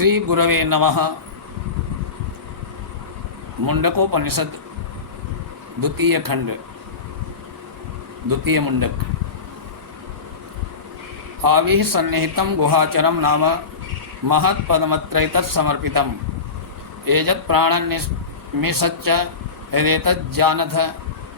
श्री गुरवे नमः। मुंडकोपनिषद द्वितीय खंड द्वितीय मुंडक। आविः सन्निहितं गुहाचरम नाम महत्पदमत्रैतत्समर्पितम् एजत् प्राणन्निमिषच्च यदेतज्जानथ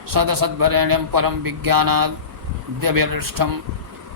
सदसद्वरेण्यं परम विज्ञानाद्यविष्ठं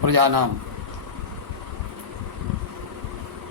प्रजानाम्।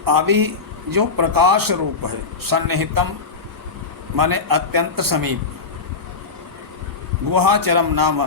आदि जो प्रकाश रूप है, सन्निहितम माने अत्यंत समीप, गुहाचरम नाम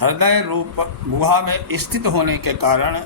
हृदय रूप गुहा में स्थित होने के कारण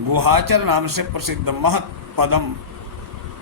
गुहाचर नाम से प्रसिद्ध महत् पदम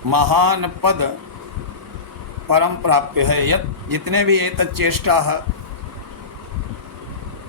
महान पद परम प्राप्य है। यत जितने भी एक चेष्टा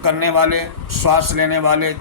करने वाले, श्वास लेने वाले,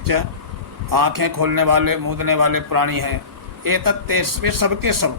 आँखें खोलने वाले, मूंदने वाले प्राणी हैं, एतत् वे सबके सब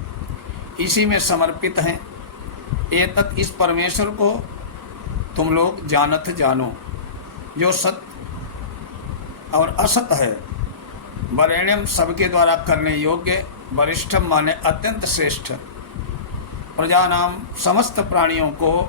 इसी में समर्पित हैं। एतत् इस परमेश्वर को तुम लोग जानत जानो, जो सत्य और असत है। वरेण्यम सबके द्वारा करने योग्य, वरिष्ठम माने अत्यंत श्रेष्ठ, प्रजानाम समस्त प्राणियों को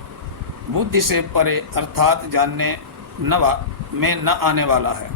बुद्धि से परे अर्थात जानने में न आने वाला है।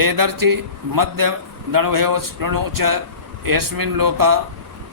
एदर्चि मध्य दणुभयो स्पृणु च यस्मिन् लोका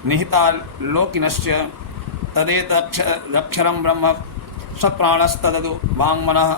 निहिता लोकिनश्च तदेतक्षरं ब्रह्म सप्राणस्तदु वाङ्मनः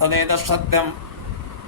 तदेतत् सत्यं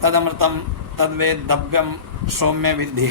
तदमृतं तद्वेदव्यम सौम्य विद्धि।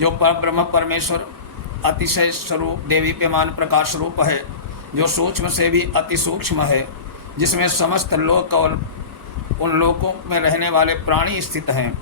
जो पर ब्रह्म परमेश्वर अतिशय स्वरूप देवीप्यमान प्रकाश रूप है, जो सूक्ष्म से भी अति सूक्ष्म है, जिसमें समस्त लोक और उन लोकों में रहने वाले प्राणी स्थित हैं,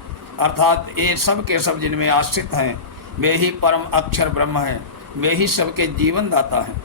अर्थात ये सब के सब जिनमें आश्रित हैं, वे ही परम अक्षर ब्रह्म हैं, वे ही सबके जीवन दाता हैं।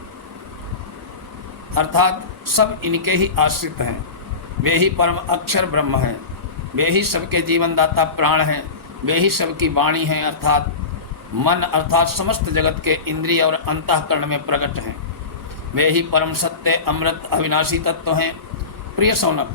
अर्थात सब इनके ही आश्रित हैं, वे ही परम अक्षर ब्रह्म हैं, वे ही सबके जीवन दाता प्राण हैं, वे ही सबकी वाणी हैं, अर्थात मन अर्थात समस्त जगत के इंद्रिय और अंतःकरण में प्रकट हैं। वे ही परम सत्य अमृत अविनाशी तत्व हैं। प्रिय सौनक,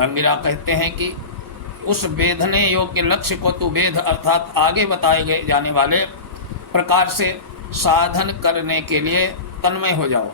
अंगिरा कहते हैं कि उस वेधने योग्य लक्ष्य को तू वेद अर्थात आगे बताए गए जाने वाले प्रकार से साधन करने के लिए तन्मय हो जाओ।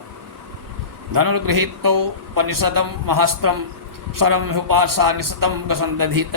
धनुर्गृहीत तो उपनिषदम महास्त्रम स्वरम उपासा निशतम वसंदधीत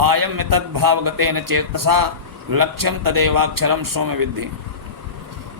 आयम में तद्भावगतेन चेतसा लक्ष्यम तदेवाक्षरम सौम्य विद्धि।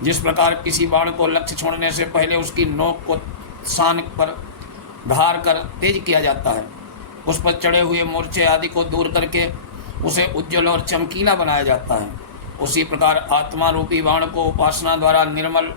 जिस प्रकार किसी बाण को लक्ष्य छोड़ने से पहले उसकी नोक को शान पर धार कर तेज किया जाता है, उस पर चढ़े हुए मोर्चे आदि को दूर करके उसे उज्ज्वल और चमकीला बनाया जाता है, उसी प्रकार आत्मा रूपी बाण को उपासना द्वारा निर्मल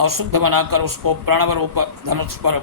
और शुद्ध बनाकर उसको प्रणव रूप धनुष पर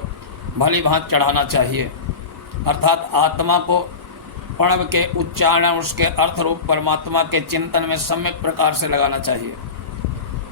भली भांति चढ़ाना चाहिए। अर्थात आत्मा को प्रणव के उच्चारण, उसके अर्थ रूप परमात्मा के चिंतन में सम्यक प्रकार से लगाना चाहिए।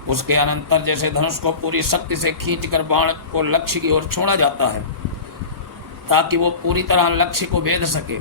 उसके अनंतर जैसे धनुष को पूरी शक्ति से खींचकर बाण को लक्ष्य की ओर छोड़ा जाता है ताकि वो पूरी तरह लक्ष्य को भेद सके,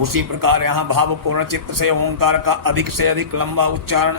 उसी प्रकार यहाँ भावपूर्ण चित्त से ओंकार का अधिक से अधिक लंबा उच्चारण,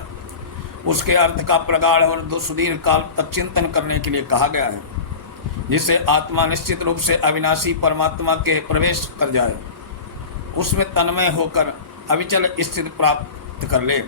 उसके अर्थ का प्रगाढ़ और सुदीर्घ काल तक चिंतन करने के लिए कहा गया है, जिससे आत्मा निश्चित रूप से अविनाशी परमात्मा के प्रवेश कर जाए, उसमें तन्मय होकर अविचल स्थिति प्राप्त कर ले।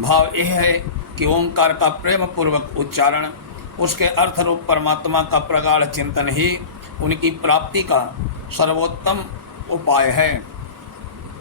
भाव यह है कि ओंकार का प्रेम पूर्वक उच्चारण, उसके अर्थ रूप परमात्मा का प्रगाढ़ चिंतन ही उनकी प्राप्ति का सर्वोत्तम उपाय है।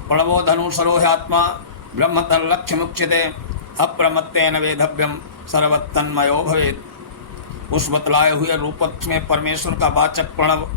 प्रणवो धनु सरोहात्मा ब्रह्म तल्लक्ष्य मुच्यते अप्रमत्तेन वेधव्यम सर्वतन्मयो भवेत्। उस बतलाए हुए रूपक में परमेश्वर का वाचक प्रणव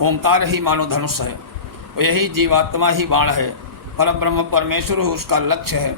ओंकार ही मानो धनुष है, यही जीवात्मा ही बाण है, परब्रह्म परमेश्वर ही उसका लक्ष्य है।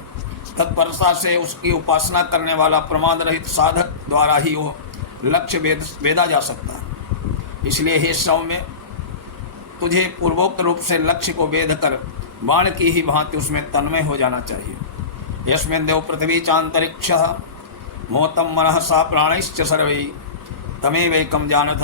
तत्परता से उसकी उपासना करने वाला प्रमाद रहित साधक द्वारा ही वो लक्ष्य वेदा जा सकता है। इसलिए हे सौम्य, तुझे पूर्वोक्त रूप से लक्ष्य को वेद कर बाण की ही भांति उसमें तन्मय हो जाना चाहिए। यस्मिन् देव पृथ्वी चांतरिक्षः मोतम मनः सा प्राणैश्च सर्वै तमेवैकं जानथ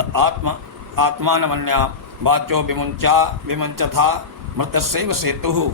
आत्मानमन्या वाचो विमुंचथा मृतस्यैव सेतुः।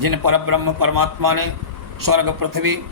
जिन परब्रह्म परमात्मा ने स्वर्ग पृथ्वी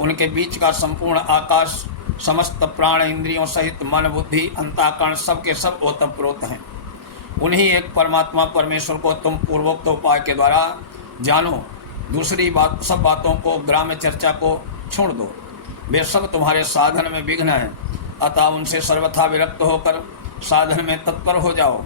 उनके बीच का संपूर्ण आकाश समस्त प्राण इंद्रियों सहित मन बुद्धि अंतःकरण सब के सब ओतप्रोत हैं, उन्हीं एक परमात्मा परमेश्वर को तुम पूर्वोक्त उपाय के द्वारा जानो दूसरी बात, सब बातों को, ग्राम्य चर्चा को छोड़ दो। वे सब तुम्हारे साधन में विघ्न हैं, अतः उनसे सर्वथा विरक्त होकर साधन में तत्पर हो जाओ।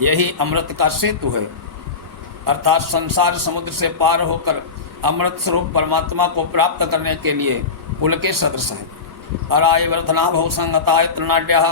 यही अमृत का सेतु है, अर्थात संसार समुद्र से पार होकर अमृत स्वरूप परमात्मा को प्राप्त करने के लिए पुल के सदृश है। अराय वर्धना बहुसंगताय तृणाढ्यः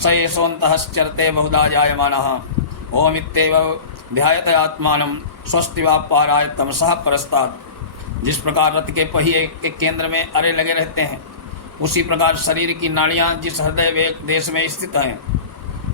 स एषोऽन्तश्चरते बहुधा जायमानः ओमित्येव ध्यायत आत्मानं स्वस्ति वा पाराय तमसः परस्तात्। जिस प्रकार रथ के पहिए के केंद्र में अरे लगे रहते हैं, उसी प्रकार शरीर की नाड़ियाँ जिस हृदय देश में स्थित हैं,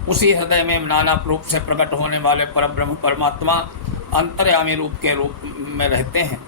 उसी हृदय में नाना रूप से प्रकट होने वाले परब्रह्म परमात्मा अंतर्यामी रूप के रूप में रहते हैं।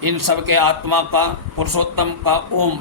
इन सब के आत्मा का, पुरुषोत्तम का ओम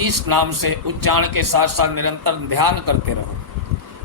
इस नाम से उच्चारण के साथ साथ निरंतर ध्यान करते रहो।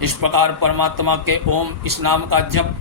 इस प्रकार परमात्मा के ओम इस नाम का जप,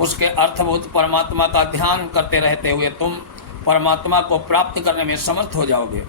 उसके अर्थभूत परमात्मा का ध्यान करते रहते हुए तुम परमात्मा को प्राप्त करने में समर्थ हो जाओगे।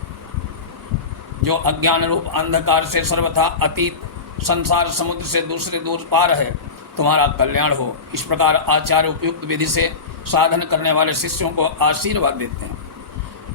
जो अज्ञान रूप अंधकार से सर्वथा अतीत संसार समुद्र से दूसरे दूर पार है, तुम्हारा कल्याण हो। इस प्रकार आचार्य उपयुक्त विधि से साधन करने वाले शिष्यों को आशीर्वाद देते हैं।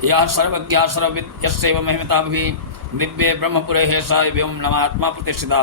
यह सर्वज्ञा सर्वविद यस्यैव महिमता भी दिव्ये ब्रह्मपुरे हे स एवं नमात्मा प्रतिष्ठिता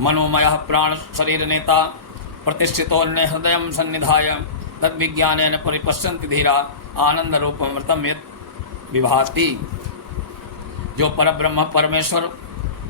मनोमय प्राण शरीर नेता प्रतिष्ठितोन्ने हृदय सन्निधाय तद्विज्ञानेन परिपश्यन्ति धीरा आनंद रूपमृतम यत् विभाति। जो परब्रह्म परमेश्वर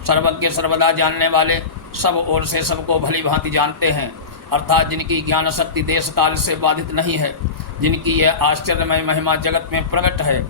सर्वज्ञ सर्वदा जानने वाले, सब ओर से सबको भली भांति जानते हैं, अर्थात जिनकी ज्ञान शक्ति देश काल से बाधित नहीं है, जिनकी यह आश्चर्यमय महिमा जगत में प्रकट है,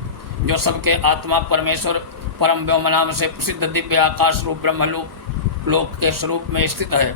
जो सबके आत्मा परमेश्वर परम व्योम नाम से प्रसिद्ध दिव्य आकाश रूप ब्रह्मलोक के स्वरूप में स्थित है।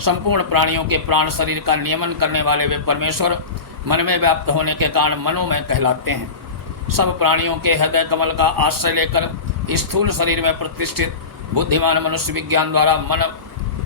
संपूर्ण प्राणियों के प्राण शरीर का नियमन करने वाले वे परमेश्वर मन में व्याप्त होने के कारण मनोमय कहलाते हैं। सब प्राणियों के हृदय कमल का आश्रय लेकर स्थूल शरीर में प्रतिष्ठित बुद्धिमान मनुष्य विज्ञान द्वारा मन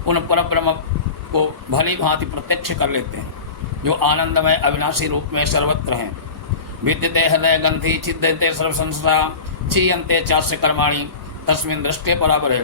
उन परब्रह्म को भली भांति प्रत्यक्ष कर लेते हैं, जो आनंदमय अविनाशी रूप में सर्वत्र हैं। विद्यते हृदय ग्रंथि छिद्यते सर्व संस्था क्षीयन्ते चास्य कर्माणि तस्मिन् दृष्टे परावरे।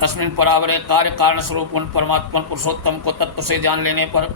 तस्मिन् परावरे कार्य कारण स्वरूप उन परमात्मा पुरुषोत्तम को तत्व से जान लेने पर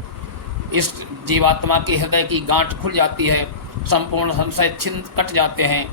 इस जीवात्मा की हृदय की गांठ खुल जाती है, संपूर्ण संशय छिन्न कट जाते हैं,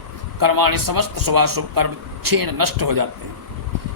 कर्माणि समस्त शुभाशुभ कर्म क्षीण नष्ट हो जाते हैं।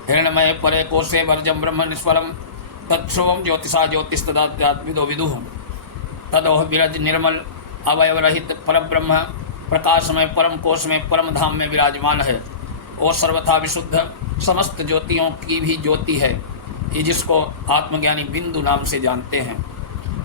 हिरण्यमय परे कोशे वर्जम ब्रह्म निष्फलम तत्शुभम ज्योतिषा ज्योतिस्तदात्विदो विदुः तदोह विरज निर्मल अवयव रहित परब्रह्म प्रकाशमय परम कोश में परम धाम में विराजमान है। और सर्वथा विशुद्ध समस्त ज्योतियों की भी ज्योति है, ये जिसको आत्मज्ञानी बिंदु नाम से जानते हैं।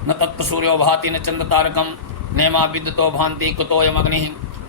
न तत्व सूर्यो भाति न चंद्र तारकम नेमा विद्युतो भांति कुतोयम अग्नि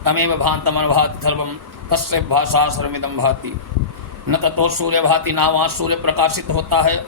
तमेव भांतमनुभाति सर्वम तस्य भाषा सर्वमिदं भाति। न ततो सूर्य भाति, ना वहाँ सूर्य प्रकाशित होता है,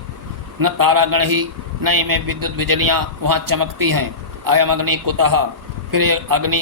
न तारागण ही, न इनमें विद्युत बिजलियाँ वहाँ चमकती हैं। अयम अग्नि कुतः, फिर ये अग्नि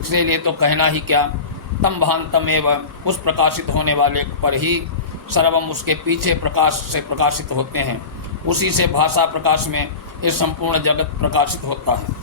इसके लिए तो कहना ही क्या। तम भांतम एवं, उस प्रकाशित होने वाले पर ही सर्वम उसके पीछे प्रकाश से प्रकाशित होते हैं, उसी से भाषा प्रकाश में ये संपूर्ण जगत प्रकाशित होता है।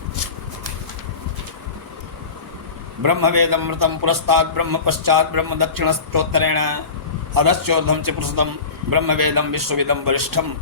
ब्रह्म वेदमृतम पुरस्तात् ब्रह्म पश्चात ब्रह्म दक्षिणश्चोत्तरेण अधश्चोर्ध्वं च पुरुषोत्तम ब्रह्म वेदम विश्वविदम वरिष्ठम।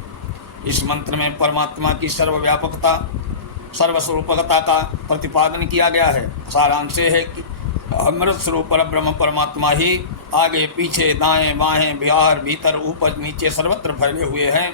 इस मंत्र में परमात्मा की सर्वव्यापकता सर्वस्वरूपकता का प्रतिपादन किया गया है। सारांश है कि अमृत स्वरूप ब्रह्म परमात्मा ही आगे पीछे दाएं बाएं बाहर भीतर ऊपर नीचे सर्वत्र फैले हुए हैं।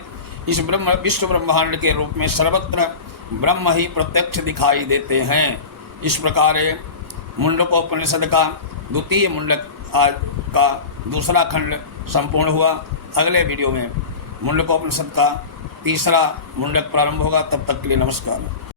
इस ब्रह्म विश्व ब्रह्मांड के रूप में सर्वत्र ब्रह्म ही प्रत्यक्ष दिखाई देते हैं। इस प्रकार मुंडकोपनिषद का द्वितीय मुंडक आज का दूसरा खंड संपूर्ण हुआ। अगले वीडियो में मुंडकोपनिषद का तीसरा मुंडक प्रारंभ होगा। तब तक के लिए नमस्कार।